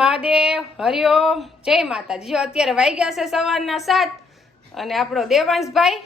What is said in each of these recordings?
મહાદેવ હરિઓમ જય માતાજી। જો અત્યારે વાગ્યા છે સવારના 7 અને આપણો દેવાંશભાઈ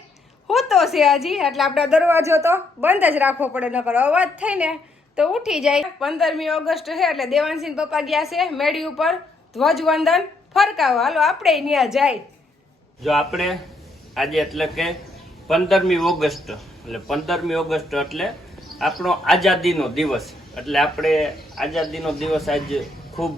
હોતો છે હજી, એટલે આપણો દરવાજો તો બંધ જ રાખવો પડે, નકર અવાજ થઈને તો ઉઠી જાય। 15મી ઓગસ્ટ છે એટલે દેવાંશી પપ્પા ગયા છે મેળી ઉપર ધ્વજવંદન ફરકાવવા। હાલો આપણે ત્યાં જાય। જો આપણે આજે એટલે કે 15મી ઓગસ્ટ એટલે 15મી ઓગસ્ટ એટલે આપણો આઝાદીનો દિવસ, એટલે આપણે આઝાદીનો દિવસ આજ ખૂબ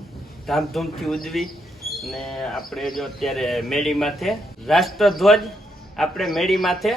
ધામધૂમથી ઉજવી ને આપણે જો અત્યારે મેળી માથે રાષ્ટ્રધ્વજ આપણે મેળી માથે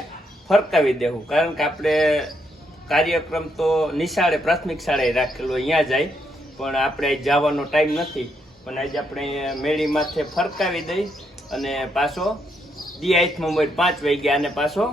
ફરકાવી દેવું, કારણ કે આપણે કાર્યક્રમ તો નિશાળે પ્રાથમિક શાળાએ રાખેલો અહીંયા જાય, પણ આપણે જવાનો ટાઈમ નથી, પણ આજે આપણે મેળી માથે ફરકાવી દઈ અને પાછો દિયાઈથમાં 5 વાગ્યા અને પાછો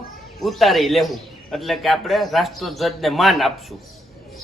ઉતારી લેવું, એટલે કે આપણે રાષ્ટ્રધ્વજને માન આપશું,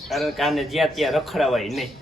કારણ કે આને જ્યાં ત્યાં રખડાવાય નહીં।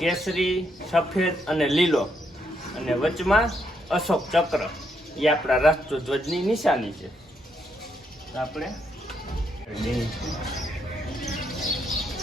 કેસરી, સફેદ અને લીલો અને વચમાં અશોક ચક્ર એ આપણા રાષ્ટ્રધ્વજની નિશાની છે। આપણે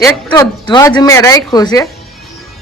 એક તો ધ્વજ મેં રાખ્યું છે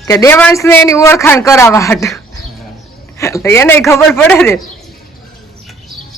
કે દેવાંશને એની ઓળખાણ કરાવવા હાટ, એને ખબર પડે ને।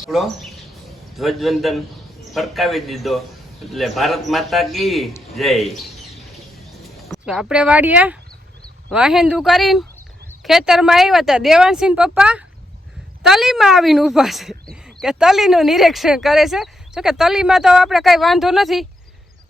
આપણો ધ્વજવંદન ફરકાવી દીધો, એટલે ભારત માતા કી જય। આપણે વાડીએ વાહેંદુ કરીને ખેતરમાં આવ્યા હતા, દેવાંશી પપ્પા તલીમાં આવીને ઊભા છે કે તલીનું નિરીક્ષણ કરે છે। જો કે તલીમાં તો આપણે કઈ વાંધો નથી,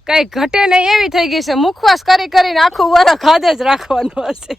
કઈ ઘટે નહીં એવી થઈ ગઈ છે, મુખવાસ કરી કરીને આખું વરખ ખાધે જ રાખવાનું હશે।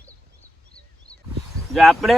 જો આપણે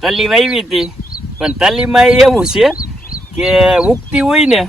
તલી વાવી હતી, પણ તલીમાં એવું છે કે ઉગતી હોય ને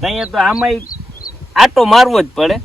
ત્યાં તો આમાં આટો મારવો જ પડે,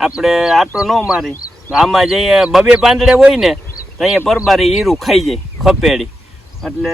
આપણે આટો ન મારી આમાં જઈએ 2 પાંદડે હોય ને ત્યાં પરબારી હીરું ખાઈ જાય ખપેડી, એટલે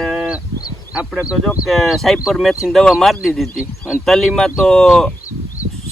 આપણે તો જો કે સાયપર મેથીની દવા મારી દીધી હતી, અને તલીમાં તો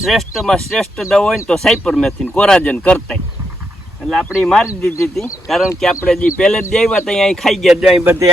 શ્રેષ્ઠમાં શ્રેષ્ઠ દવા હોય ને તો સાયપર મેથીન કોરાજન કરતા, એટલે આપણે મારી દીધી હતી, કારણ કે આપણે જે પહેલે જ આવ્યા ત્યાં અહીં ખાઈ ગયા જો અહીં બધે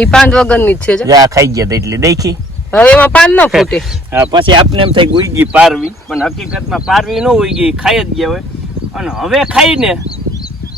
એ પાંદ વગરની જ છે, જ્યાં ખાઈ ગયા એટલે દેખી હવે એમાં પાન ન ફૂટે। હા, પછી આપણે એમ થાય ઉઈ ગઈ પારવી, પણ હકીકતમાં પારવી ન ઉઈ ગઈ, ખાઈ જ ગયા હોય, અને હવે ખાઈને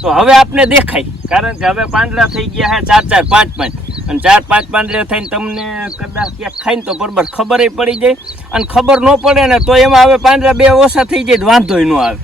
તો હવે આપને દેખાય, કારણ કે હવે પાંદડા થઈ ગયા છે 4 4 5 5, અને 4 5 પાંદડા થઈને તમને કદાચ ક્યાંક ખાઈને તો બરાબર ખબર પડી જાય, અને ખબર ન પડે ને તો એમાં હવે પાંદડા 2 ઓછા થઈ જાય વાંધો ન આવે,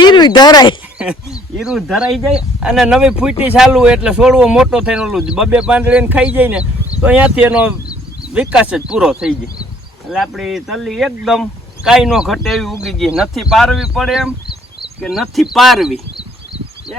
હીરું ધરાય હીરું ધરાઈ જાય, અને નવી ફૂટી ચાલુ એટલે છોડવો મોટો થઈને ઓલું 2 પાંદડે ખાઈ જાય ને તો અહીંયાથી એનો વિકાસ જ પૂરો થઈ જાય, એટલે આપણી તલી એકદમ કાંઈ ન ઘટે એવી ઉગી ગઈ, નથી પારવી પડે એમ કે નથી પારવી,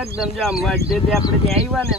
એકદમ જામ આપણે ત્યાં આવ્યા ને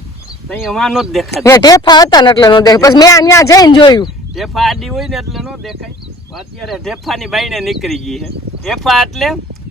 ત્યાં વાનો જ દેખાય, ઢેફા હતા ને એટલે ન દેખાય, પછી મેં ત્યાં જઈને જોયું ઢેફા આડી હોય ને એટલે ન દેખાય, અત્યારે ઢેફાની બાઈને નીકળી ગઈ છે। ઢેફા એટલે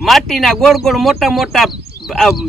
માટીના ગોળ ગોળ મોટા મોટા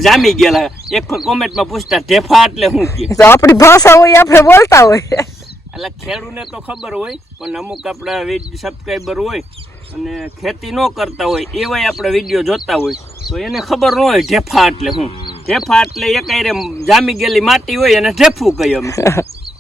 જામી ગયેલા, એક કોમેન્ટમાં પૂછતા ઢેફા એટલે શું કે આપણી ભાષા હોય આપણે બોલતા હોય, એટલે ખેડૂને તો ખબર હોય, પણ અમુક આપણા સબસ્ક્રાઈબર હોય અને ખેતી ન કરતા હોય એવાય આપણે વિડીયો જોતા હોય તો એને ખબર ન હોય ઢેફા એટલે શું। ઢેફા એટલે એકાયરે જામી ગયેલી માટી હોય અને ઢેફું કહીએ અમે,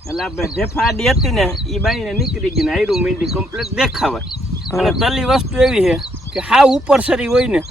એટલે આપણે ઢેફા આડી હતી ને એ બાઈને નીકળી ગઈ ને આયરું મીંડી કમ્પ્લીટ દેખાવાય, અને તલી વસ્તુ એવી છે કે હા ઉપર સરી હોય ને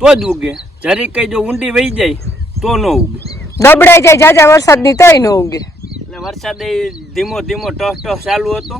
તો જ ઉગે, જરી કઈ જો ઊંડી વહી જાય તો ન ઉગે, દબડાઈ જાય જાજા વરસાદની તોય ન ઉગે, એટલે વરસાદે ધીમો ધીમો ટહ ટહ ચાલુ હતો,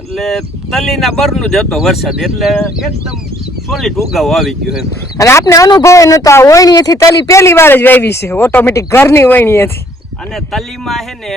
એટલે તલીના બરનું જ હતો વરસાદ, એટલે એકદમ સોલિડ ઉગાવો આવી ગયો એમ, અને આપણે અનુભવ નતો આ વણણીએથી તલી પહેલી વાર જ વાવી છે, ઓટોમેટિક ઘરની વણણીએથી, અને તલીમાં હે ને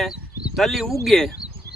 તલી ઉગે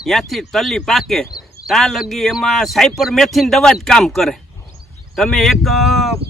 ત્યાંથી તલી પાકે ત્યાં લગી એમાં સાયપર મેથીની દવા જ કામ કરે। તમે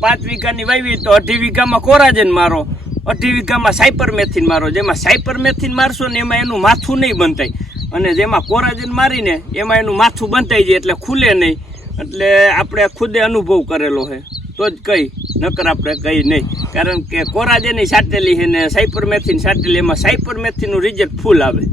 5 વીઘાની વાવી તો 2.5 વીઘામાં કોરાજન મારો, 2.5 વીઘામાં સાયપર મેથીન મારો, જેમાં સાયપર મેથીન મારશો ને એમાં એનું માથું નહીં બંધાય, અને જેમાં કોરાજન મારીને એમાં એનું માથું બંધાઈ જાય એટલે ખુલે નહીં, એટલે આપણે ખુદે અનુભવ કરેલો છે તો જ કઈ, નકર આપણે કઈ નહીં, કારણ કે કોરાજેની સાટેલી છે ને સાયપર મેથીની સાટેલી, એમાં સાયપર મેથીનું રિઝલ્ટ ફૂલ આવે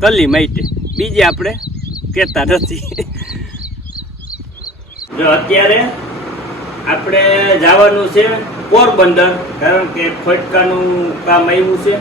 તલી માટે, બીજે આપણે કહેતા નથી। જો અત્યારે આપણે જવાનું છે પોરબંદર, કારણ કે ફટકાનું કામ આવ્યું છે,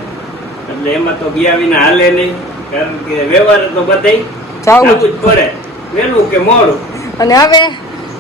એટલે એમાં તો ગયા વિના હાલે નહીં, કારણ કે વ્યવહાર તો બધાય જવું જ પડે, વહેલું કે મોડું। અને હવે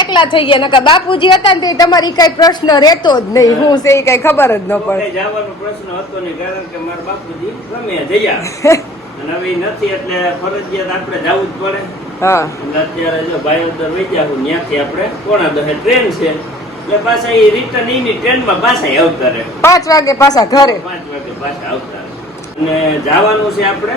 એકલા થઈ ગયા નકર બાપુજી હતા ને તો તમારી કઈ પ્રશ્ન રહેતો જ નહીં હું છે એ કઈ ખબર જ ન પડે કઈ જવાનો પ્રશ્ન હતો નહીં કારણ કે મારા બાપુજી ગમે જઈ આવે અને હવે ઈ નથી એટલે ફરજિયાત આપણે જવું જ પડે. હા એટલે અત્યારે જો ભાઈઓદર વહી જાવ ત્યાંથી આપણે 9:30 ટ્રેન છે એટલે પાછા એ રિટર્ન એની ટ્રેનમાં પાછા આવતા રહે 5 વાગે પાછા ઘરે 5 વાગે પાછા આવતા રહે. અને જવાનું છે આપણે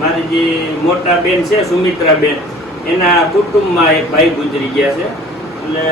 મારી જે મોટા બેન છે સુમિત્રા બેન એના કુટુંબમાં એક ભાઈ ગુજરી ગયા છે એટલે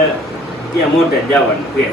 ત્યાં મોઢે જવાનું છે.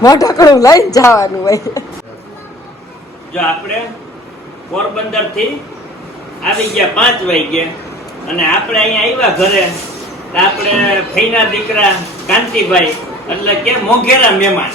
મોઢાકણું લઈને જવાનું હોય. જો આપણે પોરબંદર થી આવી ગયા 5 વાગે અને આપણે અહીંયા આવ્યા ઘરે તો આપણે ફઈના દીકરા કાંતિભાઈ એટલે કે મોઘેરા મહેમાન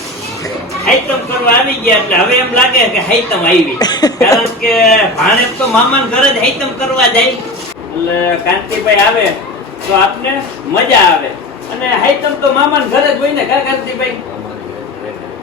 હાઈતમ કરવા આવી ગયા એટલે હવે એમ લાગે કે હાઈતમ આવી કારણ કે ભાણેજ તો મામાના ઘરે જ હાઈતમ કરવા જાય એટલે કાંતિભાઈ આવે તો આપને મજા આવે અને હાઈતમ તો મામાના ઘરે જ હોય ને કા કાંતિભાઈ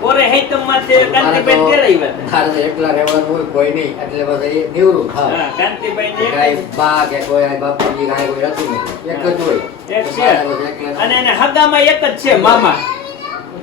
ઓરે હાઈતમ માંથી કાંતિભાઈ તેડાવ્યા તારે એકલા રહેવાનું હોય કોઈ નહીં એટલે બસ એ નિવૃત્ત થાવ. હા કાંતિભાઈ ને કાંઈ બા કે કોઈ આ બાપુજી કાંઈ કોઈ હતું નહીં. એક જ હોય. એક તો છે બસ એકલા અને એને હગામાં એક જ છે મામા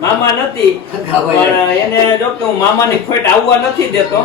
મામા નથી પણ એને જો કે હું મામાની ખોટ આવવા નથી દેતો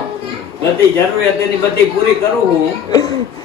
બધી જરૂરિયાત એની બધી પૂરી કરું હું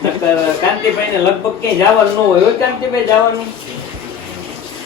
નકર કાંતિભાઈ ને લગભગ ક્યાંય જવાનું ન હોય કાંતિભાઈ જવાનું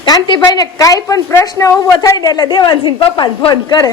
કાંતિભાઈ ને કઈ પણ પ્રશ્ન ઉભો થાય ને એટલે દેવાનસિંહ પપ્પાને ફોન કરે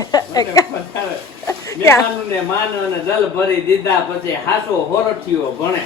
મહેમાનોને માન અને જલ ભરી દીધા પછી હાસો હોરઠિયો ભણે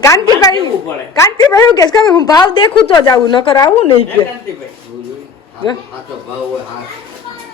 કાંતિભાઈ કેવું પડે? કાંતિભાઈ એવું કે છે, હું ભાવ દેખું તો જ આવું નકર આવું નહીં હે કે કાંતિભાઈ સાચો ભાવ હોય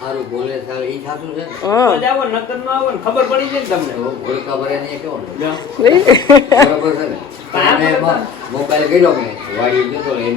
સારું બોલે સારું ઈ સાચું છે ને. હા. તો જાવો નકર ન આવો ને ખબર પડી જાય ને તમને તો ભૂલકા ભરે ને એ કેવો ને. લ્યો. બરોબર છે ને. પણ આ મેં બધા- મોબાઈલ કર્યો કે વાડી ગયો તો એમ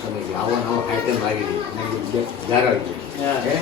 તમે આવો નવો ખાઈ મારી દીધી જાળવી હા. હે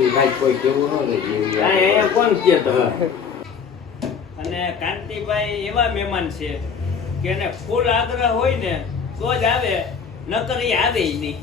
ઈ કાંઈ કોઈ કેવું ન થાય જેવી આ અહીંયા કોણ કે તમે અને કાંતિભાઈ એવા મહેમાન છે કે એને ફૂલ આગ્રહ હોય ને તો જ આવે નકર ઈ આવે ય નહીં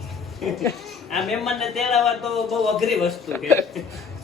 આ મહેમાનને તેડાવવા તો બહુ અઘરી વસ્તુ છે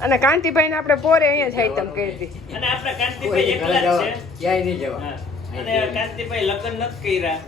અને કાંતિભાઈ ને આપણે પોરે અહીંયા જ હાઈતમ કરી હતી અને આપણે કાંતિભાઈ એકલા જ છે ક્યાંય નહીં જવા હા. અને કાંતિભાઈ લગ્ન નથી કર્યા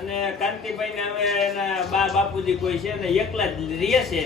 અને કાંતિભાઈ ને હવે એના બા બાપુજી કોઈ છે ને એકલા જ રહે છે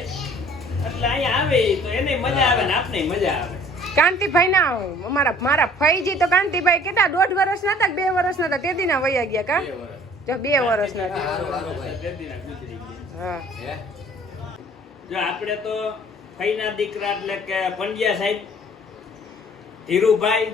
એટલે અહીંયા આવે ઈ તો એને મજા આવે ને આપને મજા આવે કાંતિભાઈ ના મારા ફઈજી તો કાંતિભાઈ કેટલા 1.5 વર્ષના હતા 2 વર્ષના હતા તે દીના વયા ગયા કા જો 2 વર્ષના હતા સારું સારું ભાઈ તેદીના ગુજરી ગયા. હા હે જો આપણે તો ફઈના દીકરા એટલે કે પંડ્યા સાહેબ ધીરુભાઈ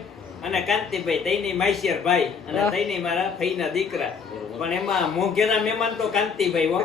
અને કાંતિભાઈ તઈની માઈશિયર ભાઈ અને તઈની મારા ફઈના દીકરા પણ એમાં મોઘેરા મહેમાન તો કાંતિભાઈ હો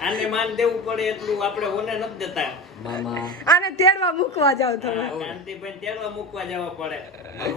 આને માન દેવું પડે એટલું આપણે ઓને નથી દેતા મામા આને તેડવા મૂકવા જાવ તમે કાંતિભાઈ તેડવા મૂકવા જવા પડે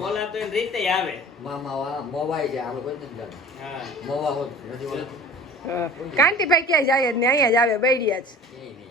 ઓલા તો એની રીતે આવે મામા વાળા મોબાઈલ છે આપણે કોઈ નથી જાણતા. હા મોવા હોત નથી બોલતું. હા. કાંતિભાઈ ક્યાંય જાય જ નહીં અહીંયા જ આવે બૈડિયા જ ક્યાંય નહીં.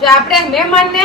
જો આપણે મહેમાનને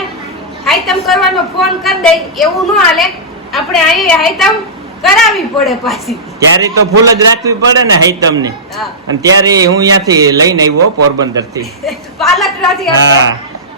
હાઈતમ કરવાનો ફોન કરી દઈ એવું ન હાલે આપણે અહીં હાઈતમ કરાવી પડે પાછી ત્યારે તો ફૂલ જ રાખવી પડે ને હાઈતમ ને હા અને ત્યારે હું ત્યાંથી લઈને આવ્યો પોરબંદર થી પાલકરાથી હા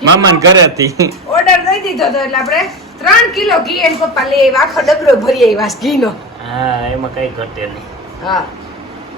મામાના ઘરેથી ઓર્ડર દઈ દીધો તો એટલે આપણે 3 કિલો ઘી એને પપ્પા લઈ આવ્યા આખો ડબરો ભરી આવ્યા ઘીનો હા એમાં કઈ ઘટે નહીં હા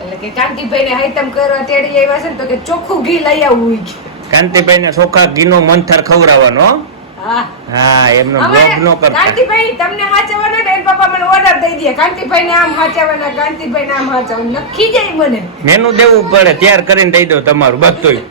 એટલે કે કાંતિભાઈ ને હાઈતમ કરવા તેડી આવ્યા છે ને તો કે ચોખ્ખું ઘી લઈ આવવું કે કાંતિભાઈ ને ચોખા ઘીનો મંથર ખવડાવવાનો હો. હા હા એમનો અમારે બ્લોગ નો કરતા કાંતિભાઈ તમને હાચવવાનો ને એના પપ્પા મને ઓર્ડર દઈ દે કાંતિભાઈ ને આમ હાચવવાના કાંતિભાઈ ને આમ હાચવવાનું લખી જાય મને મેનુ દેવું પડે તૈયાર કરીને દઈ દો તમારું બધું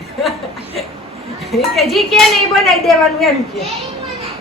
કે જી કે ને ઈ બનાવી દેવાનું એમ કે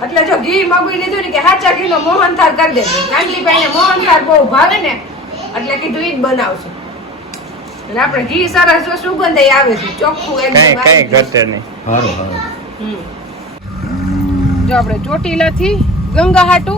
એટલે જો ઘી મગવી લીધું ને કે હાચા ઘીનો મોહનથાળ કરી દેજો કાંતિભાઈ ને મોહનથાળ બહુ ભાવે ને એટલે કીધું ઈ જ બનાવશું એટલે આપણે ઘી સરસ જો સુગંધ ય આવે છે ચોખ્ખું કઈ એકદમ કઈ આવી ગયું. ઘટે નહીં સારું સારું હમ. જો આપણે ચોટીલાથી ગંગા હાટુ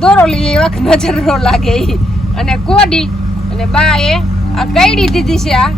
દોરો લઈએ એવા નજર નો લાગે ઈ અને કોડી અને બા એ આ કઈડી દીધી છે આ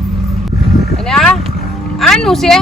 અને આ આનું છે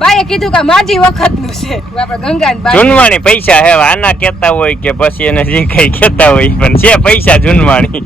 બાએ કીધું કે માજી વખતનું છે આપણે ગંગા ને બા જુનવાણી પૈસા હે આના કેતા હોય કે પછી એને જે કઈ કેતા હોય પણ છે પૈસા જુનવાણી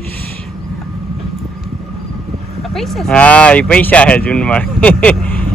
પૈસા છે. હા એ પૈસા હે જુનવાણી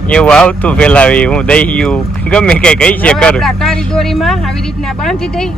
એવું આવતું પેલા હું દહ્યું ગમે કઈ કઈ છે હવે કરું આપણે આ કાળી દોરીમાં આવી રીતના બાંધી દઈ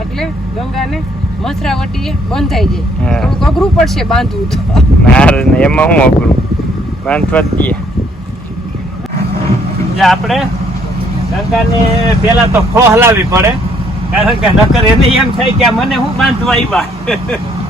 એટલે ગંગાને મથરાવટી બંધ થઈ જાય હા. થોડુંક અઘરું પડશે બાંધવું તો ના રે ને એમાં હું અઘરું બાંધવા જ દઈએ જે આપણે ગંગાને પેલા તો ખો હલાવી પડે કારણ કે નકર એને એમ થાય કે આ મને હું બાંધવા આવ્યા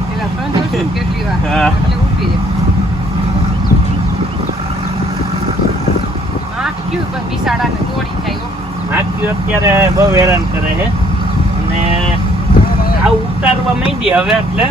પેલા બંધ થશે ને કેટલી વાર હા. એટલે ઊભી રહે આંખ ક્યું પણ બિસાડાને દોડી થાય હો હાથી અત્યારે બહુ હેરાન કરે છે અને આ ઉતારવા માંડી હવે એટલે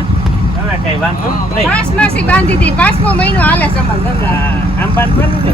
હવે કઈ વાંધો નહીં 5 માસી બાંધી હતી 5મો મહિનો હાલે સમાન ગંગા હા, આમ બાંધવાનું ને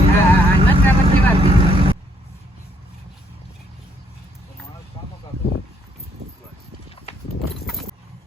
મથરાવટી બાંધી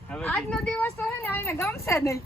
હવે આજનો દિવસ તો છે ને આને ગમશે નહીં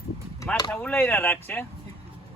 માથા ઉલાયરા રાખશે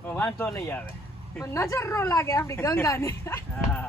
તો વાંધો નહીં આવે પણ નજર નો લાગે આપણી ગંગાની હા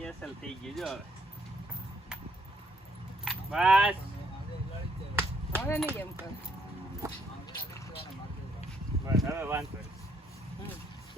એસલ થઈ ગયું જો હવે બસ હવે નહીં એમ કર બસ હવે વાંધો નહીં.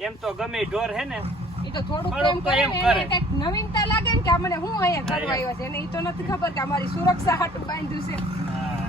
એમ તો ગમે ઢોર હે ને એ તો થોડુંક થોડુંક એમ તો કરે એમ ને કરે. એને કંઈક નવીનતા લાગે ને કે આ મને હું અહીંયા કરવા આવ્યો છે એને એ તો નથી ખબર કે અમારી સુરક્ષા હાટું બાંધ્યું છે હા.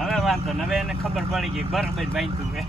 હવે વાંધો ને હવે એને ખબર પડી ગઈ બરાબર બાંધ્યું મેં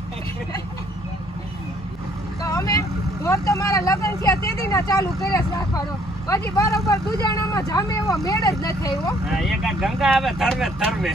તો અમે ઢોર તો મારા લગ્ન થયા તે દીના ચાલુ કર્યા છે રાખવાનો પછી બરોબર દુજાણામાં જામે એવો મેળ જ નથી આવ્યો હા, એક આ ગંગા આવે ધરવે ધરવે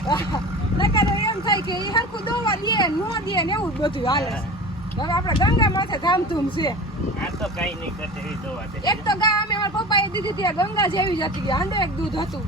નકર એમ થાય કે એ હરખું દોવા દે નો દે ને એવું જ બધું હાલે છે હવે આપણે ગંગા માથે ધામધૂમ છે આ તો કઈ નહીં કરતે એ દવા દે એક તો ગા અમે મારા પપ્પાએ દીધી ત્યાં ગંગા જેવી જ હતી આંધો એક દૂધ હતું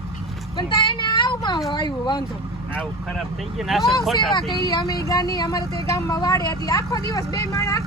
પણ તા એને આવમાં આવ્યું વાંધો આવું ખરાબ થઈ ગયું ને બહુ અસર ખોટા સેવા થઈ કરી અમે ઈ ગાની અમારે તો એ ગામમાં વાડે હતી આખો દિવસ બે માણા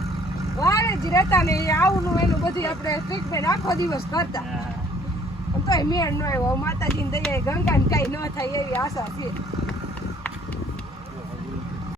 વાડે જ રહેતા ને એ આવું એનું બધું આપણે ટ્રીટમેન્ટ આખો દિવસ કરતા હા. પણ તોય મેળ ન આવ્યો માતાજીની દયાએ ગંગાને કઈ ન થાય એવી આશા છે